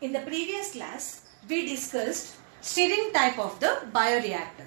In the previous class, we discussed stirring type of the bioreactor.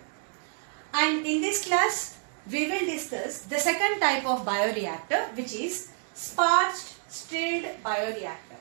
And in this class, we will discuss the second type of bioreactor, which is sparged stirred bioreactor.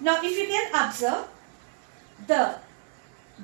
Now, if you can observe, the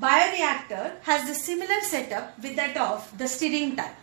bioreactor has the similar setup with that of the stirring type,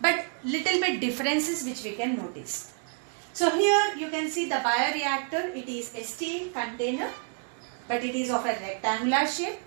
but little bit differences which we can notice. So here you can see the bioreactor. It is a steel container, but it is of a rectangular shape.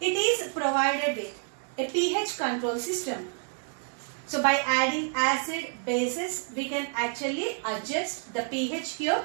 It is provided with a pH control system. So by adding acid, bases, we can actually adjust the pH here.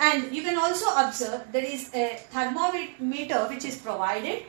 And you can also observe there is a thermometer which is provided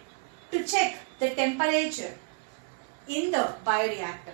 to check the temperature in the bioreactor.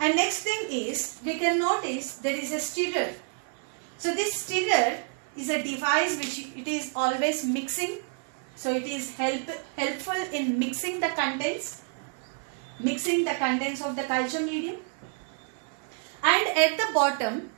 And next thing is, we can notice there is a stirrer. So this stirrer is a device which it is always mixing. So it is helpful in mixing the contents of the culture medium. And at the bottom,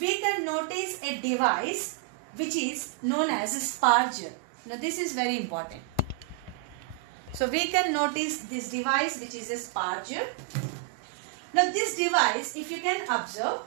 we can notice a device which is known as a sparger. Now this is very important. So we can notice this device which is a sparger. Now this device, if you can observe,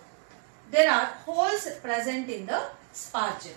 there are holes present in the sparger.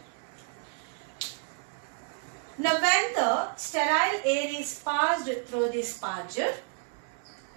Now when the sterile air is passed through this sparger,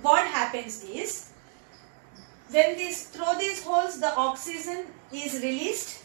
what happens is, when through these holes the oxygen is released,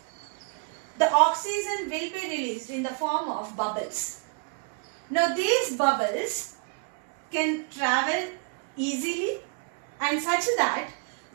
the oxygen will be released in the form of bubbles. Now these bubbles can travel easily and such that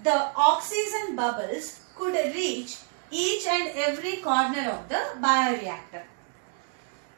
the oxygen bubbles could reach each and every corner of the bioreactor.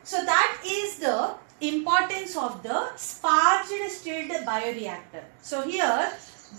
So that is the importance of the sparged stirred bioreactor. So here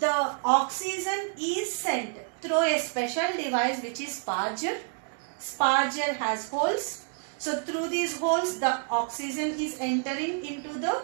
the oxygen is sent through a special device which is sparger. Sparger has holes. So through these holes the oxygen is entering into the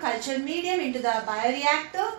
culture medium, into the bioreactor.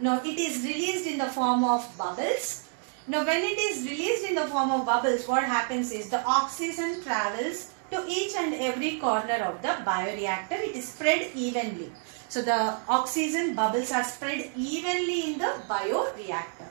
Now it is released in the form of bubbles. Now when it is released in the form of bubbles, what happens is the oxygen travels to each and every corner of the bioreactor. It is spread evenly. So the oxygen bubbles are spread evenly in the bioreactor.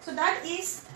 So that is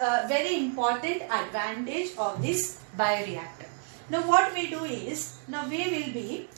a very important advantage of this bioreactor. Now what we do is, now we will be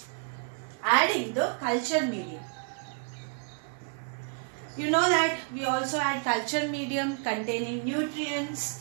adding the culture medium. You know that we also add culture medium containing nutrients,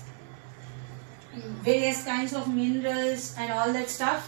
various kinds of minerals and all that stuff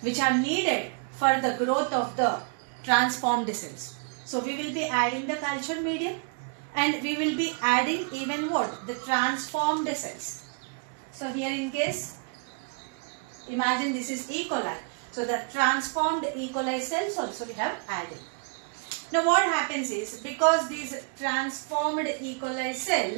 which are needed for the growth of the transformed cells. So we will be adding the culture medium and we will be adding even what? The transformed cells. So here in case, imagine this is E. coli. So the transformed E. coli cells also we have added. Now what happens is, because this transformed E. coli cell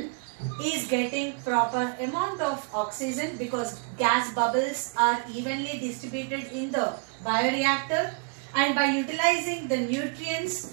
is getting proper amount of oxygen, because gas bubbles are evenly distributed in the bioreactor, and by utilizing the nutrients,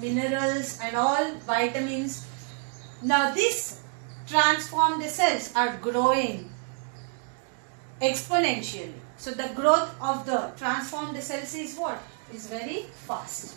minerals and all vitamins, now these transformed cells are growing exponentially. So the growth of the transformed cells is what? Is very fast.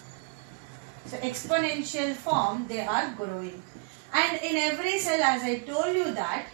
So exponential form they are growing. And in every cell, as I told you, that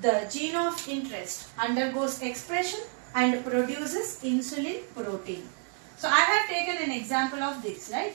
the gene of interest undergoes expression and produces insulin protein. So I have taken an example of this, right?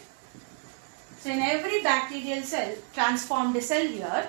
So in every bacterial cell, transformed cell here,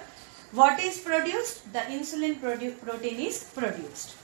what is produced? The insulin protein is produced.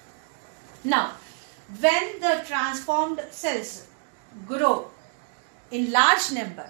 Now, when the transformed cells grow in large number,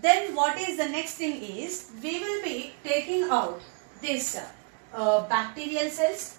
then what is the next thing is, we will be taking out this bacterial cells,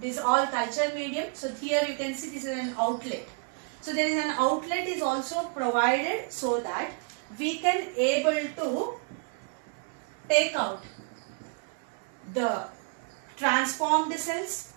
this all culture medium. So here you can see this is an outlet. So there is an outlet is also provided so that we can able to take out the transformed cells,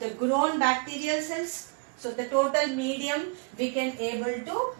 the grown bacterial cells. So the total medium we can able to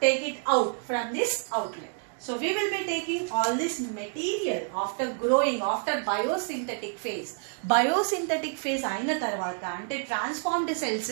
take it out from this outlet. So we will be taking all this material after growing, after biosynthetic phase. Biosynthetic phase aina tarvata ante transformed cells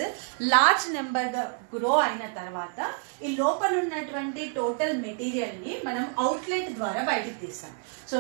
large number ga grow aina tarvata ee lopala unnatuvanti total material ni manam outlet dwara bayitiki teestam. So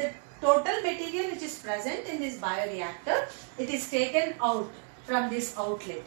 the total material which is present in this bioreactor, it is taken out from this outlet.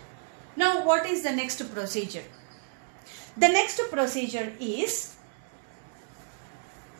Now what is the next procedure? The next procedure is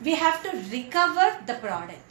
we have to recover the product.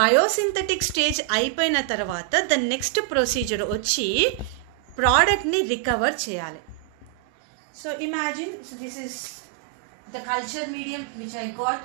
Biosynthetic stage అయిపోయిన తర్వాత the next procedure వచ్చి product ని recover చేయాలి. So imagine, so this is the culture medium which I got.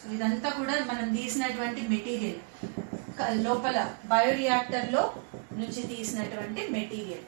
So ఇదంతా కూడా మనం తీసినటువంటి material, లోపల బయోరియాక్టర్లో నుంచి తీసినటువంటి material.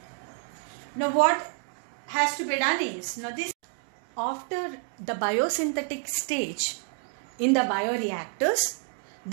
Now what has to be done is, now this after the biosynthetic stage in the bioreactors,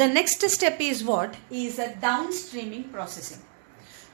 the next step is what? Is a downstreaming processing.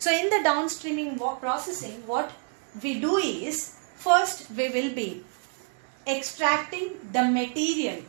So in the downstreaming processing, what we do is, first we will be extracting the material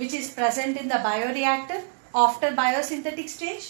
which is present in the bioreactor after biosynthetic stage.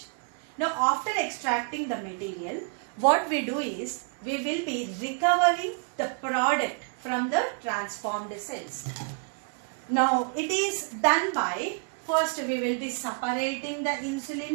Now after extracting the material, what we do is, we will be recovering the product from the transformed cells. Now it is done by, first we will be separating the insulin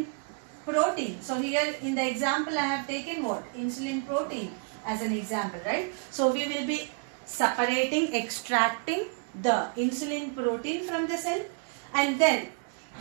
protein. So here in the example I have taken what? Insulin protein as an example, right? So we will be separating, extracting the insulin protein from the cell, and then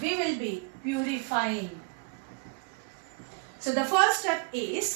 we will be purifying. So the first step is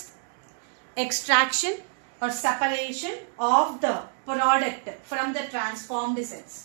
extraction or separation of the product from the transformed cells.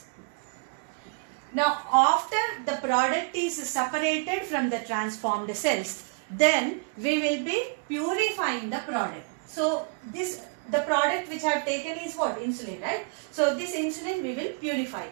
Now after the product is separated from the transformed cells, then we will be purifying the product. So this, the product which I have taken is what? Insulin, right? So this insulin we will purify.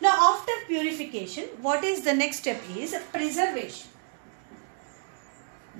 Now after purification, what is the next step? Is preservation.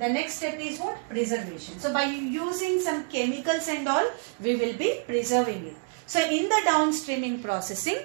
The next step is what? Preservation. So by using some chemicals and all, we will be preserving it. So in the downstreaming processing,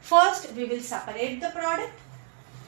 first we will separate the product,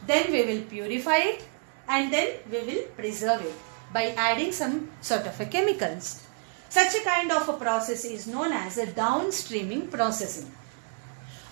then we will purify it, and then we will preserve it by adding some sort of a chemicals. Such a kind of a process is known as a downstreaming processing.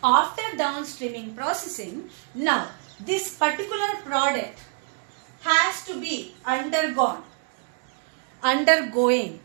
After downstreaming processing, now this particular product has to be undergoing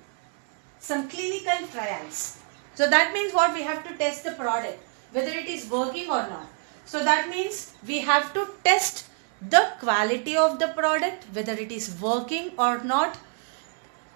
some clinical trials. So that means what? We have to test the product, whether it is working or not. So that means we have to test the quality of the product, whether it is working or not,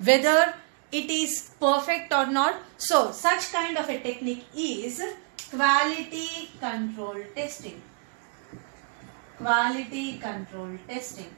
whether it is perfect or not. So such kind of a technique is quality control testing. Quality control testing.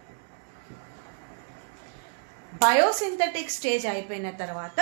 Biosynthetic stage అయిపోయిన తర్వాత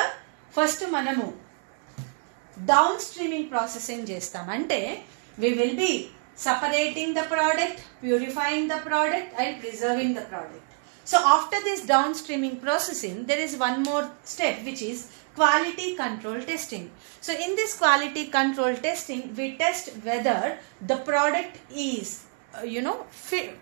first మనము downstreaming processing చేస్తాం. అంటే we will be separating the product, purifying the product, and preserving the product. So after this downstreaming processing, there is one more step, which is quality control testing. So in this quality control testing, we test whether the product is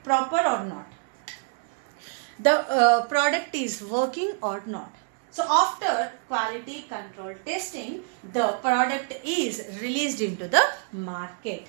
proper or not, the product is working or not. So after quality control testing, the product is released into the market.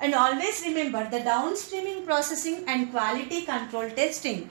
And always remember, the downstreaming processing and quality control testing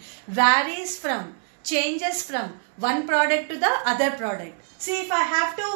changes from one product to the other product. See, if I have to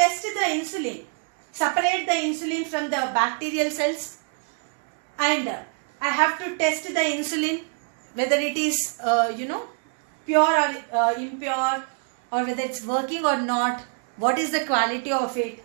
test the insulin, separate the insulin from the bacterial cells, and I have to test the insulin whether it is pure or impure, or whether it's working or not, what is the quality of it,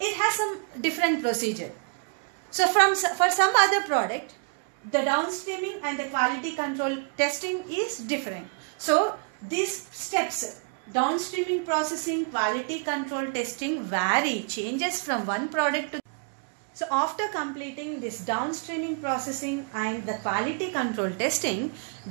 it has some different procedure. So for some other product, the downstreaming and the quality control testing is different. So these steps, downstreaming processing, quality control testing, changes from one product to. So after completing this downstreaming processing and the quality control testing,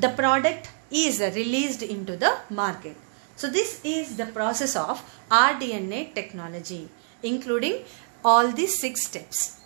the product is released into the market. So this is the process of rDNA technology, including all these 6 steps.